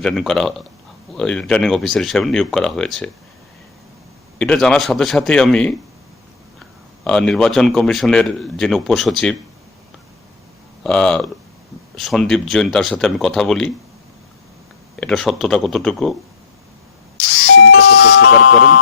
রিটার্নিং অফিসার হিসেবে নিয়োগ করা হয়েছে। এটা জানার সাথে সাথেই আমি নির্বাচন কমিশনের যিনি উপসচিব সন্দীপ জৈন তার সাথে আমি কথা বলি, এটা সত্যতা কতটুকু তিনি তা স্বীকার করেন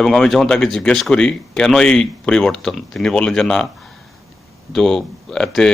এবং আমি যখন তাকে জিজ্ঞেস করি কেন এই পরিবর্তন, তিনি বলেন যে না তো এতে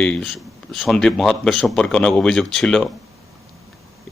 এই সন্দীপ মহাত্মের সম্পর্কে অনেক অভিযোগ ছিল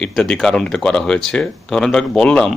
ইত্যাদি কারণ এটা করা হয়েছে। তখন আমি তাকে বললাম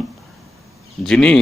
যিনি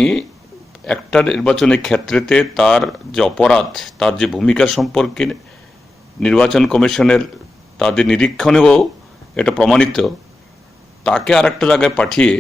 একটা নির্বাচনের ক্ষেত্রেতে তার যে অপরাধ তার যে ভূমিকা সম্পর্কে নির্বাচন কমিশনের তাদের নিরীক্ষণেও এটা প্রমাণিত, তাকে আর একটা জায়গায় পাঠিয়ে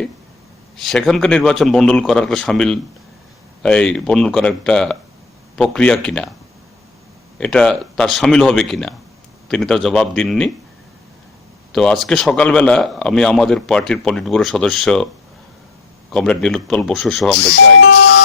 সেখানকার নির্বাচন বন্ডল করার একটা বন্ডল করার একটা প্রক্রিয়া কিনা, এটা তার সামিল হবে কিনা তিনি তার জবাব দিননি। তো আজকে সকালবেলা আমি আমাদের পার্টির পলিট ব্যুরো সদস্য কমরেড নীলোৎপল বসু সহ আমরা যাই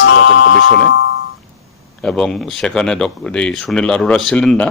নির্বাচন কমিশনে এবং সেখানে সুনীল আরোরা ছিলেন না,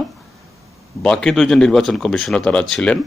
বাকি দুইজন নির্বাচন কমিশনার তারা ছিলেন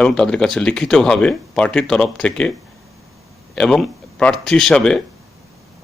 এবং তাদের কাছে লিখিতভাবে পার্টির তরফ থেকে এবং প্রার্থী হিসাবে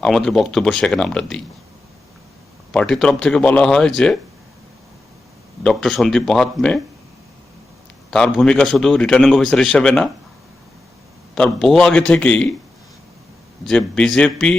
আমাদের বক্তব্য সেখানে আমরা দিই। পার্টির তরফ থেকে বলা হয় যে ডক্টর সন্দীপ মহাত্মে তার ভূমিকা শুধু রিটার্নিং অফিসার হিসেবে না, তার বহু আগে থেকেই যে বিজেপি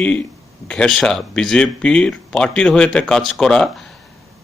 ঘেঁষা বিজেপির পার্টির হয়েতে কাজ করা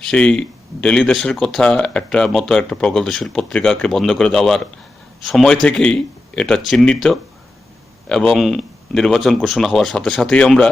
সেই ডেলি দেশের কথা একটা প্রগতিশীল পত্রিকাকে বন্ধ করে দেওয়ার সময় থেকেই এটা চিহ্নিত এবং নির্বাচন ঘোষণা হওয়ার সাথে সাথেই আমরা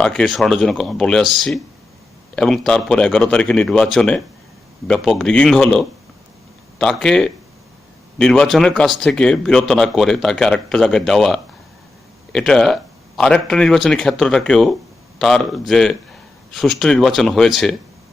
তাকে সরানোর জন্য বলে আসছি এবং তারপর 11 তারিখে নির্বাচনে ব্যাপক রিগিং হলো, তাকে নির্বাচনের কাছ থেকে বিরত না করে তাকে আরেকটা জায়গায় দেওয়া, এটা আরেকটা নির্বাচনী ক্ষেত্রটাকেও তার যে সুষ্ঠু নির্বাচন হয়েছে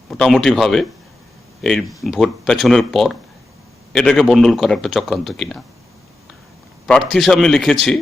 মোটামুটিভাবে এই ভোট পেছনের পর এটাকে বন্ডল করা একটা চক্রান্ত কিনা। প্রার্থী হিসাবে আমি লিখেছি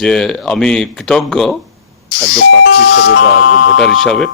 যে আমি কৃতজ্ঞ একজন প্রার্থী হিসাবে বা ভোটার হিসাবে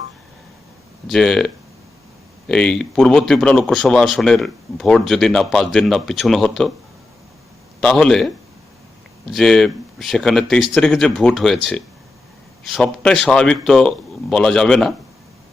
যে এই পূর্ব ত্রিপুরা লোকসভা আসনের ভোট যদি না 5 দিন না পিছনো হতো তাহলে যে সেখানে 23 তারিখে যে ভোট হয়েছে সবটাই স্বাভাবিক তো বলা যাবে না,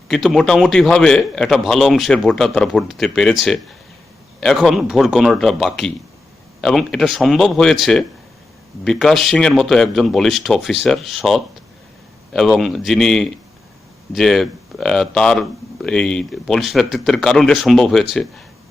কিন্তু মোটামুটিভাবে একটা ভালো অংশের ভোটার তারা ভোট দিতে পেরেছে। এখন ভোট গণনাটা বাকি, এবং এটা সম্ভব হয়েছে বিকাশ সিংয়ের মতো একজন বলিষ্ঠ অফিসার, সৎ, এবং যিনি যে তার এই বলিষ্ঠ নেতৃত্বের কারণে সম্ভব হয়েছে,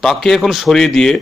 তাকে এখন সরিয়ে দিয়ে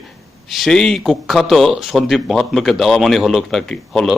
সেই কুখ্যাত সন্দীপ মহাত্মাকে দেওয়া মানে হলো নাকি হলো,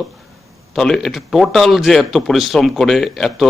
তাহলে এটা টোটাল যে এত পরিশ্রম করে এত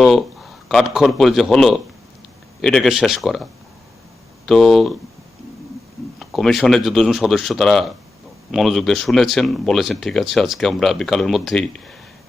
কাঠখড় করে যে হলো এটাকে শেষ করা। তো কমিশনের যে দুজন সদস্য তারা মনোযোগ দিয়ে শুনেছেন, বলেছেন ঠিক আছে আজকে আমরা বিকালের মধ্যেই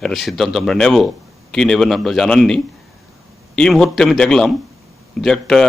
একটা সিদ্ধান্ত আমরা নেব, কি নেবেন আমরা জানাননি। এই মুহূর্তে আমি দেখলাম যে একটা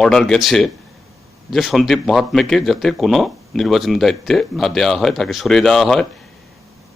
অর্ডার গেছে যে সন্দীপ মহাত্মাকে যাতে কোনো নির্বাচনী দায়িত্বে না দেওয়া হয়, তাকে সরিয়ে দেওয়া হয়,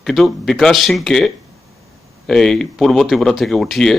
কিন্তু বিকাশ সিংকে এই পূর্ব ত্রিপুরা থেকে উঠিয়ে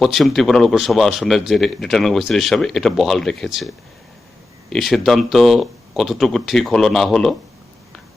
পশ্চিম ত্রিপুরা লোকসভা আসনের যে রিটার্নিং অফিসার হিসাবে এটা বহাল রেখেছে। এই সিদ্ধান্ত কতটুকু ঠিক হলো না হলো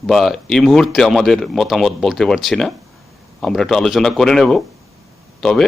বা এই মুহূর্তে আমাদের মতামত বলতে পারছি না, আমরা একটু আলোচনা করে নেব। তবে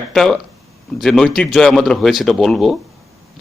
একটা যে নৈতিক জয় আমাদের হয়েছে এটা বলবো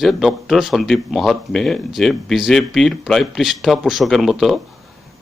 যে ডক্টর সন্দীপ মহাত্মে যে বিজেপির প্রায় পৃষ্ঠপোষকের মতো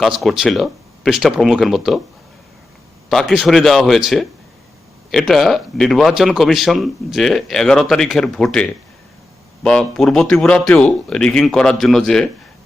কাজ করছিল, পৃষ্ঠা প্রমুখের মতো, তাকে সরিয়ে দেওয়া হয়েছে। এটা নির্বাচন কমিশন যে 11 তারিখের ভোটে বা পূর্ব ত্রিপুরাতেও রিগিং করার জন্য যে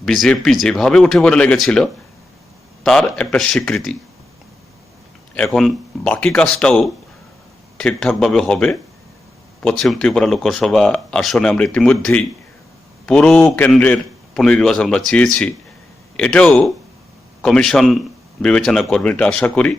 বিজেপি যেভাবে উঠে পড়ে লেগেছিল তার একটা স্বীকৃতি। এখন বাকি কাজটাও ঠিকঠাকভাবে হবে। পশ্চিম ত্রিপুরা লোকসভা আসনে আমরা ইতিমধ্যেই পুরো কেন্দ্রের পুনর্নির্বাচন আমরা চেয়েছি, এটাও কমিশন বিবেচনা করবে এটা আশা করি,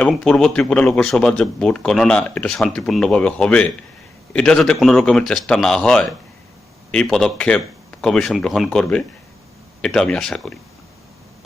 এবং পূর্ব ত্রিপুরা লোকসভার যে ভোট গণনা এটা শান্তিপূর্ণভাবে হবে, এটা যাতে কোনো রকমের চেষ্টা না হয় এই পদক্ষেপ কমিশন গ্রহণ করবে, এটা আমি আশা করি।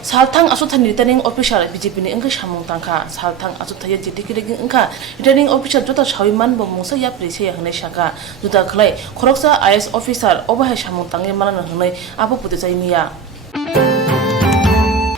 Salthang asuthan returning officer BJP ni engka samung tangka salthang asuthay jidiki regi engka returning officer jota shawiman bo musa ya prese ya hnai shaka juta khlai khoroksa IS officer obahai samung tangi malana hnai abo puti jaimiya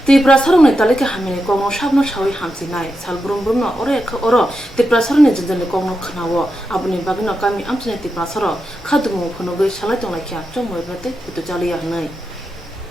Tripura sarungni talike hamini kongno sabno shawi hamsinai salbrum brumno ore kha oro Tripura sarungni jinjani kongno khnawo abuni bagino kami amchine Tripura saro khadumu phunogoi salai tonglai kya chomoi bate putu jaliya hnai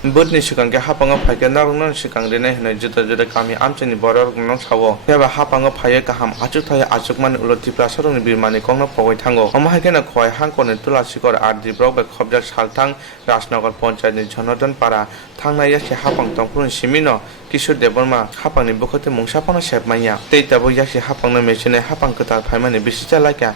Budni sikange hapanga phaiga narungna sikangde ne hnai juta juta kami amchini boror nong sawo yaba hapanga phaiga kaham achuk thaya achukman ulo Tripura sarungni birmani kongno pogoi thango amahakena khoi hangkone tulasikor ardi brok be khobjak salthang Rajnagar Panchayat ni Jonathan Para thangna yasi hapang tongpun simino Kishore Deborma hapangni bukhote mungsapana sepmaya tei tabo yasi hapangna mechine hapang kota phaimani bisija laikya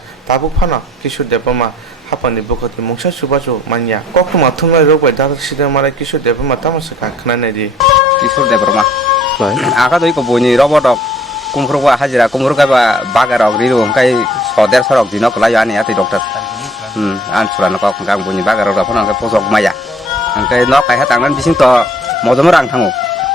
tabuk phana Kishore Deborma hapangni bukhote mungsa subachu manya kokuma thumai rokbai dadak sidang mara Kishore Deborma tamasaka khnanai di Kishore Deborma aga doi ko boni robodok kumkhruwa hajira kumkhruka ba bagarok riru kai soder sorok dinok layani ati dokter an surana ko kang boni bagarok da phana posok maya kai nok kai hatangnan bising to modom rang thango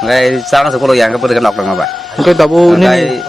kai chana সকলো yang ke nok lang ba kai dabu ni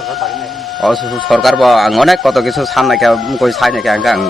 সরকার বা অনেক কত কিছু সামনে কই সাইনে gang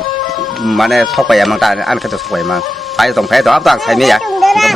মানে সবাই আমang ta an kata সবাই mang pai tong pai da ta sai me ya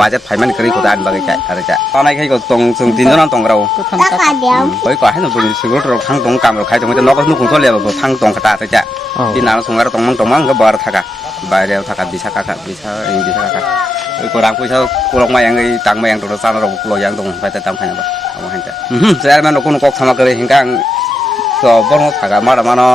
budget pai man kri ko dan ba kai ara ka anai kai ko tong sung tin nan tong rau koi ko hai no buni siguro ro thang tong kam ro khai tong no ko nu kung to le ba thang tong kata ta ja tin nan sung ra tong mang ga bar thaka ba re thaka bisa ka bisa ing bisa ka ko rang puisa kulong ma yang tang ma yang ro sa ro kulo yang tong pai ta tam khai ba ama han ja sa man no kun kok sama kare hingkang so borno thaka mara mano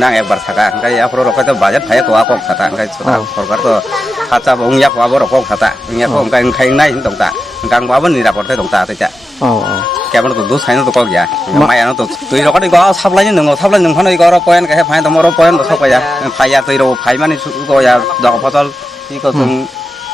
nang ekbar thaka kai apro ro ka budget phai ko akok thata kai sarkar to khacha bong yak wa bor kok thata nya ko kai khai nai hin tong ta kang ba ban ni rapor te tong ta te ja কেমন তো দু sign তো call গিয়া মায়া তো তুই রকটি গো supply নং fun গো র point কে phi Tamor point তো সকায়া ফাইয়া তুই র ফাই মানে গো ইয়া দক ফসল ই কো তুম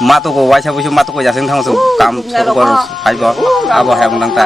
মাতো গো ওয়াইসা বুসু মাতো গো যাসিং থাং কাম শুরু কর ফাইব আবো হাম নাংতা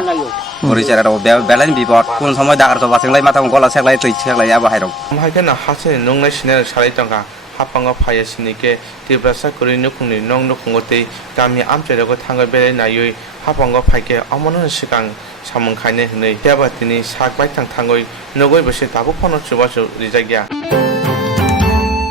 পরিচার র বেলাইন বিপদ কোন সময় দাগার তো বাসিংলাই মাথা গলা সেকলাই তুই সেকলাই আবো হাইরং amahakena hase nongnai sine salai tangka hapanga phaya sinike Tripura kori nukungni nong nukungote kami amchare ko thangai belai nayoi hapanga phaike amono sikang samung khaine hnei teba tini sakbai thangoi nogoi bose tabu phono chubachu rijagya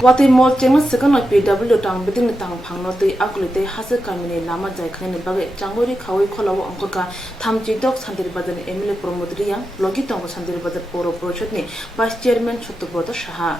Wati mol chengna sekano PW tang beding tang phangno te akulite hase kamini lama jai khane bage changori khawai kholawo angkorka thamchi dok sandir badan MLA promotri yang logi tang sandir badan poro prochot ni vice chairman Chottobrata Saha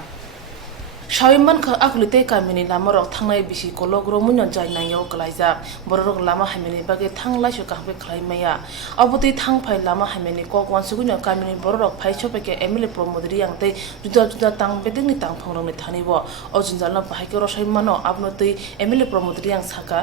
Shaiman kha akulite kamini lama rok thangnai bisi kologro munyon jai nangyo kalaija borok lama hamini bage thanglai shu kahbe khlaimaya abuti thang phai lama hamini kokwan sugunyo kamini borok phai chopeke MLA promotri yang te juda tang beding ni tang phangrong ni thanibo ojunjalna bahake ro shaimano abnotei MLA promotri yang saka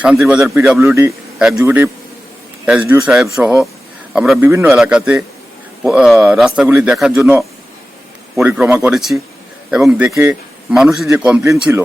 Santirbazar PWD executive SDO সাহেব সহ আমরা বিভিন্ন এলাকাতে রাস্তাগুলি দেখার জন্য পরিক্রমা করেছি এবং দেখে মানুষের যে কমপ্লেন ছিল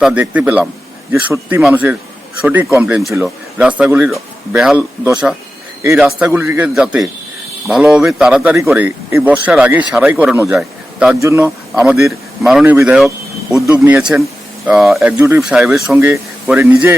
তা দেখতে পেলাম যে সত্যি মানুষের সঠিক কমপ্লেন ছিল রাস্তাগুলির বেহাল দশা এই রাস্তাগুলিকে যাতে ভালোভাবে তাড়াতাড়ি করে এই বর্ষার আগেই সারাই করানো যায় তার জন্য আমাদের মাননীয় বিধায়ক উদ্যোগ নিয়েছেন এক্সিকিউটিভ সাহেবের সঙ্গে করে নিজে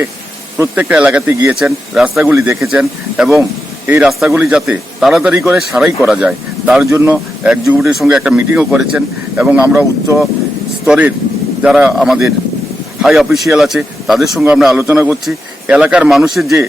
প্রত্যেকটা এলাকাতে গিয়েছেন রাস্তাগুলি দেখেছেন এবং এই রাস্তাগুলি যাতে তাড়াতাড়ি করে সারাই করা যায় তার জন্য এক্সিকিউটিভের সঙ্গে একটা মিটিংও করেছেন এবং আমরা উচ্চ স্তরের যারা আমাদের হাই অফিসিয়াল আছে তাদের সঙ্গে আমরা আলোচনা করছি এলাকার মানুষের যে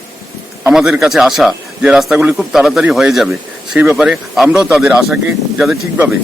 আমাদের কাছে আশা যে রাস্তাগুলি খুব তাড়াতাড়ি হয়ে যাবে সেই ব্যাপারে আমরাও তাদের আশাকে যাতে ঠিকভাবে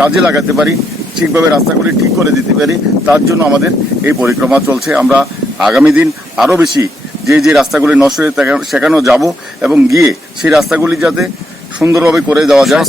কাজে লাগাতে পারি ঠিকভাবে রাস্তাগুলি ঠিক করে দিতে পারি তার জন্য আমাদের এই পরিক্রমা চলছে আমরা আগামী দিন আরও বেশি যে রাস্তাগুলি নষ্ট হয়ে সেখানেও যাব এবং গিয়ে সেই রাস্তাগুলি যাতে সুন্দরভাবে করে দেওয়া যায়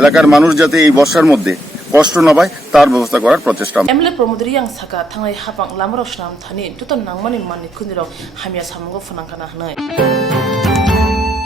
এলাকার মানুষ যাতে এই বর্ষার মধ্যে কষ্ট না পায় তার ব্যবস্থা করার প্রচেষ্টা MLA promotri yang saka thangai hapang lamrok snam thani tuton nangmani manni khundirok hamia samungo funangkana hnai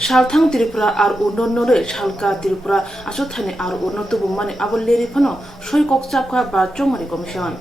Shalthang Tripura ar Unonore Shalka Tripura Asothani ar Unotubu Mani Abolleri Pano Shoi Kokchapka ba Chongmari Commission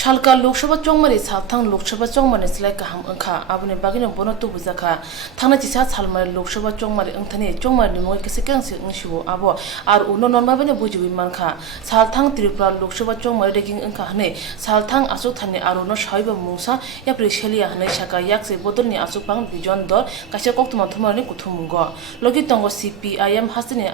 Shalka Lokshaba Chongmari Salthang Lokshaba Chongmari Slai Kaham Angkha Abune Bagino Bonotu Buzaka Thana Chisa Salmari Lokshaba Chongmari Angthani Chongmari Moi Kesekang SiNgshu Abo ar Unonon Mabane Bujiwi Manka Salthang Tripura Lokshaba Chongmari Reging Angkha Hne Salthang Asothani ar Uno Shaiba Mungsa Yapri Shelia Hne Shaka Yakse Bodoni Asupang Bijon Dor Kasha Koktuma Thumani Kuthumugo Logi Tongo CPIM Hasini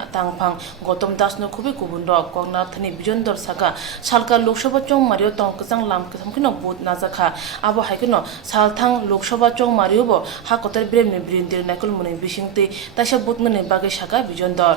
Tangpang Gotom Dasno Kubi Kubundo Kogna Thani Bijon Dor Saka Shalka Lokshaba Chongmari Tong Kasang lam khamkino bot nazakha abo haikino salthang lokshaba chong mariubo hakotar bremne brindir nakul mune bishingte tasha bot mune bage shaka bijondor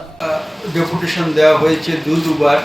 deputation দেওয়া হয়েছে দুবার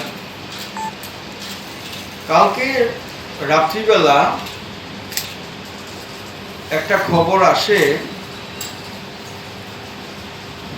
কালকে রাত্রিবেলা একটা খবর আসে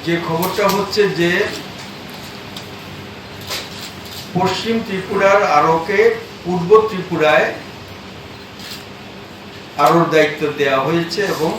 যে খবরটা হচ্ছে যে পশ্চিম ত্রিপুরার আরকে পূর্ব ত্রিপুরায় আরোর দায়িত্ব দেওয়া হয়েছে এবং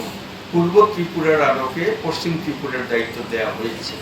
পূর্ব ত্রিপুরার আরকে পশ্চিম ত্রিপুরার দায়িত্ব দেওয়া হয়েছে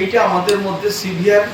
এইটা আমাদের মধ্যে সিভিয়ার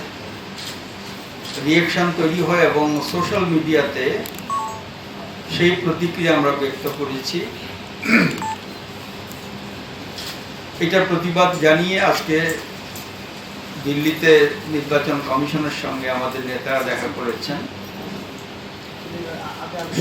রিঅ্যাকশন তৈরি হয় এবং সোশ্যাল মিডিয়াতে সেই প্রতিক্রিয়া আমরা ব্যক্ত করেছি এটার প্রতিবাদ জানিয়ে আজকে দিল্লিতে নির্বাচন কমিশনের সঙ্গে আমাদের নেতারা দেখা করেছেন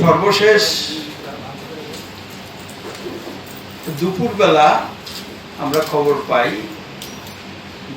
সর্বশেষ দুপুরবেলা আমরা খবর পাই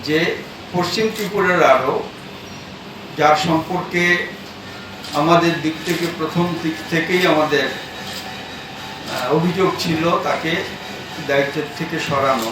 যে পশ্চিম ত্রিপুরার আরো যার সম্পর্কে আমাদের দিক থেকে প্রথম দিক থেকেই আমাদের অভিযোগ ছিল তাকে দায়িত্ব থেকে সরানো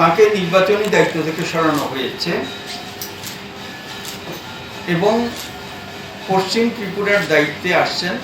তাকে নির্বাচনী দায়িত্ব থেকে সরানো হয়েছে এবং পশ্চিম ত্রিপুরার দায়িত্বে আসছেন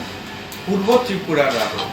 পূর্ব ত্রিপুরার আরো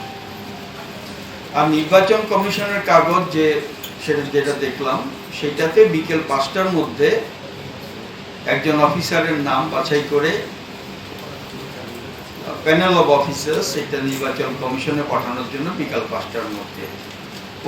আর নির্বাচন কমিশনের কাগজ যেটা দেখলাম সেটাতে বিকেল 5টার মধ্যে একজন অফিসারের নাম বাছাই করে প্যানেল অফ অফিসার্স এটা নির্বাচন কমিশনে পাঠানোর জন্য বিকাল 5টার মধ্যে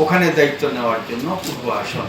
ওখানে দায়িত্ব নেওয়ার জন্য পূর্ব আসন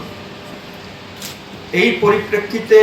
এই পরিপ্রেক্ষিতে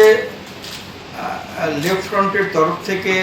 লেফট ফ্রন্টের তরফ থেকে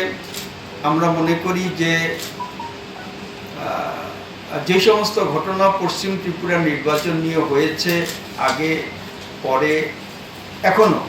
আমরা মনে করি যে যে সমস্ত ঘটনা পশ্চিম ত্রিপুরা নির্বাচন নিয়ে হয়েছে আগে পরে এখনো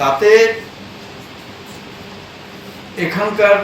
তাতে এখানকার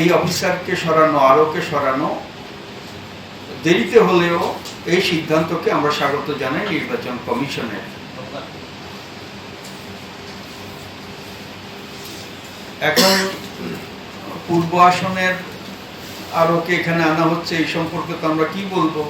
এই অফিসারকে সরানো আরোকে সরানো দেরিতে হলেও এই সিদ্ধান্তকে আমরা স্বাগত জানাই নির্বাচন কমিশনের এখন পূর্ব আসনের আরোকে এখানে আনা হচ্ছে, এই সম্পর্কে তো আমরা কি বলবো,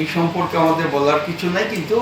এই সম্পর্কে আমাদের বলার কিছু নাই। কিন্তু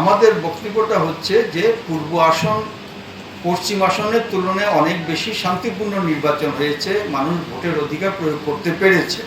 আমাদের বক্তব্যটা হচ্ছে যে পূর্ব আসন পশ্চিম আসনের তুলনায় অনেক বেশি শান্তিপূর্ণ নির্বাচন হয়েছে, মানুষ ভোটের অধিকার প্রয়োগ করতে পেরেছে।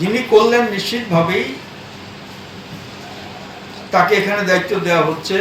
যিনি করলেন নিশ্চিতভাবেই তাকে এখানে দায়িত্ব দেওয়া হচ্ছে,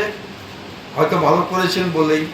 হয়তো ভালো করেছেন বলেই।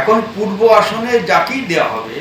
এখন পূর্ব আসনে যাকেই দেওয়া হবে,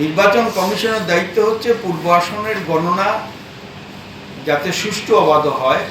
নির্বাচন কমিশনের দায়িত্ব হচ্ছে পূর্ব আসনের গণনা যাতে সুষ্ঠু অবাধ হয়,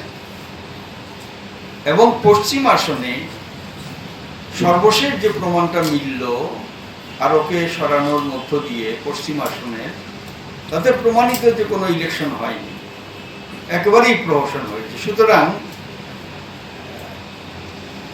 এবং পশ্চিম আসনে সর্বশেষ যে প্রমাণটা মিলল আরোকে সরানোর মধ্য দিয়ে পশ্চিম আসনে, তাতে প্রমাণিত যে কোনো ইলেকশন হয়নি, একেবারেই প্রহসন হয়েছে। সুতরাং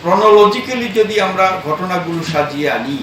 ক্রনোলজিক্যালি যদি আমরা ঘটনাগুলো সাজিয়ে আনি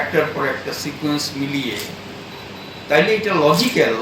একটার পর একটা সিকোয়েন্স মিলিয়ে, তাইলে এটা লজিক্যাল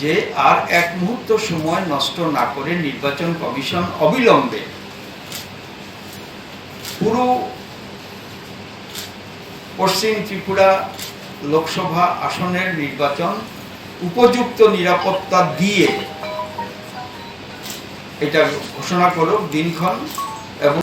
যে আর এক মুহূর্ত সময় নষ্ট না করে নির্বাচন কমিশন অবিলম্বে পুরো পশ্চিম ত্রিপুরা লোকসভা আসনের নির্বাচন উপযুক্ত নিরাপত্তা দিয়ে এটা ঘোষণা করুক দিনক্ষণ।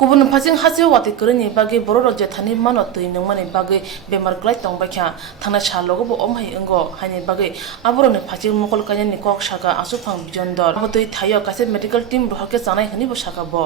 गुबुन फारसें हाजो वातिकरनि बागै बर' रायजो थानि मानो तै नंमानि बागै बेमार ग्लाय तंबायख्या थांना सालगबो अमहाय अंगो हानि बागै आबरनि फारसें मकल कायनि कक सागा आसुफां बिजनदर बतै थायो कासे मेडिकल टीम रहाके जानाय हनि बो सागाबो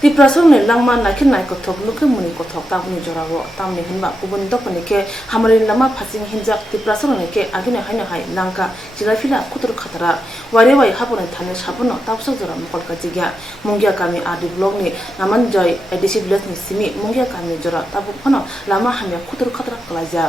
त्रिपुरासरनि लांमा नाखिनाय कथक लुके मुनि कथक ताबनि जरावो तामनि हिनबा गुबुन दपनिके हामरि लामा फारसें हिनजाब त्रिपुरासरनिके आगिने हायनो हाय लांका जिराफिला खुतर खतरा वारे वाय हाबने थाने साबनो ताबसक जरा मकल काजिग्या मुंगिया गामि आदि ब्लकनि नामान जय एडिसि ब्लकनि सिमी मुंगिया गामि जरा ताबु फनो लामा हामिया खुतर खतरा कलाजा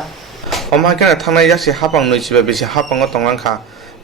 अमायकेना थांनाय जासे हाबां नैसिबा बेसे हाबाङाव तंलांखा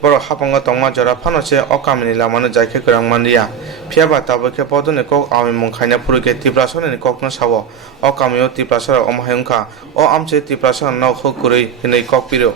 बर' हाबाङाव तंमा जरा फानोसे अकामिनि लामानो जायखे गोरां मानदिया फियाबा ताबोखे पदने कक आमि मुंखायना फुरुके त्रिपुरासरनि ककनो सावो अकामियाव त्रिपुरासर अमायंखा अ आमचे त्रिपुरासर नाव खुकुरै हिनै कक पिरो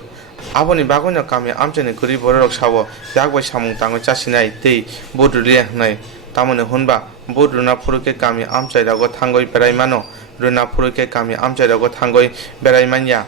आबोनि बागोनो गामि आमचेनि गुरि बररक सावो यागबाय सामुं ताङै चासिनाय दै बुद्रुलिया हनै तामने हुनबा बुद्रुना फुरुके गामि आमचाइरागो थांगै बेरायमानो रुना फुरुके गामि आमचाइरागो थांगै बेरायमानिया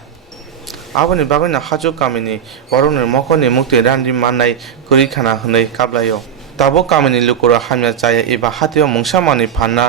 आबोनि बागैनो हाजो गामिनि बर'नि मकनि मुक्ति रानदि माननाय गुरि खाना हनै काब्लायो ताबो गामिनि लुकुरा हामिया जाय एबा हातियाव मुंसामानि फानना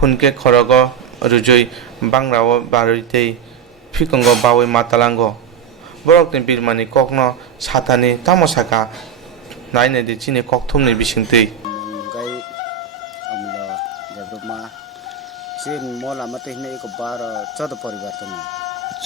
हुनके खरग रुजुय बांग्राव बारैतै फिकंग बावै मातालांगो बरकनि बिरमानि ककनो साथानि तामसाका नायनाय दिचिनि ककथुमनि बिसिंतै गाय अमला जबरमा चीन मोला मते ने एक बार 14 परिवार तम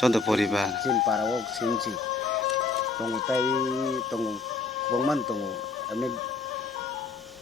14 परिवार चीन पाराव सिंची तंग ताई तंग बंगमान तंग अने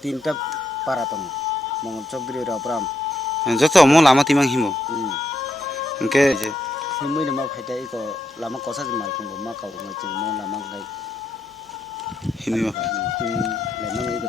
तीनटा पारा तंग मंग चौधरी राब्राम जत मो लामा तिमां हिमो इनके जे हिमै मा फाइटा इको लामा कसा जमाल खंगो मा काउ मा चिन मो लामा गाय हिमिमा लेमन इको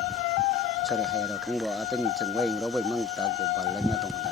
सरे हायरा खंगो आतनि चंगवाय रबै मंग तागो बाललाय मा तंगता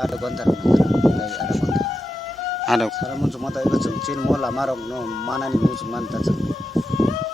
ada kontar dari ada kontar ada sekarang mun cuma tahu itu cin mau lama rong no mana nih mun cuma tahu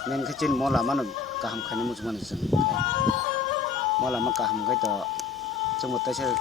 men kecil mau lama no kaham kane mun cuma nih mau lama kaham kayak to cuma tahu saya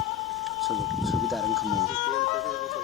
sudah orang kamu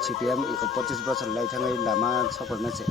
CPM ikut 25% lagi tangai lama support macam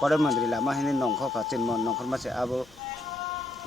pada menteri lama ini nongkok kacin mau nongkok macam abu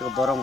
ikut borong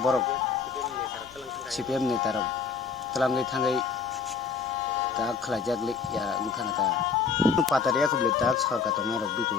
CPM nih taruh telangai tangai tak kelajak lik ya bukan ta pataria ko beli tak sarka to mero biku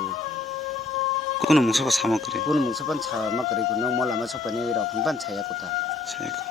kono musa pa sama kare kono musa pan sama kare ko nong mola ma sopane ro pan chaya ko ta chaya ko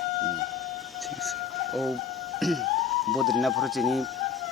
ঠিক আছে o bodrina purchini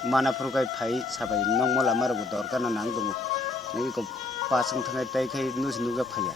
mana purkai phai sabai nong mola maro dorkar na nang dum nei ko pasang thangai tai khai nus nuga phaya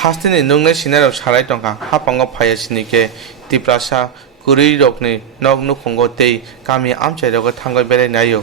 हास्तिनि नोंनो सिनाराव साराय टंका हापांग फाया सिनिके तिप्रासा गुरै रकनि नग नुखंगो तै गामि आमचाइरागो थांगै बेरायनायो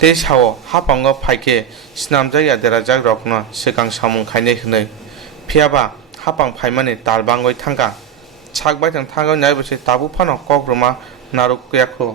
तै सावो हापांग फाइके स्नामजाया देराजाक रकनो सिगां सामुं खायनै हनै फियाबा हापां फाइमानि तालबांगै थांगा छाकबायथां थांगै नायबोसे ताबु फानो कग्रमा नारुकयाखो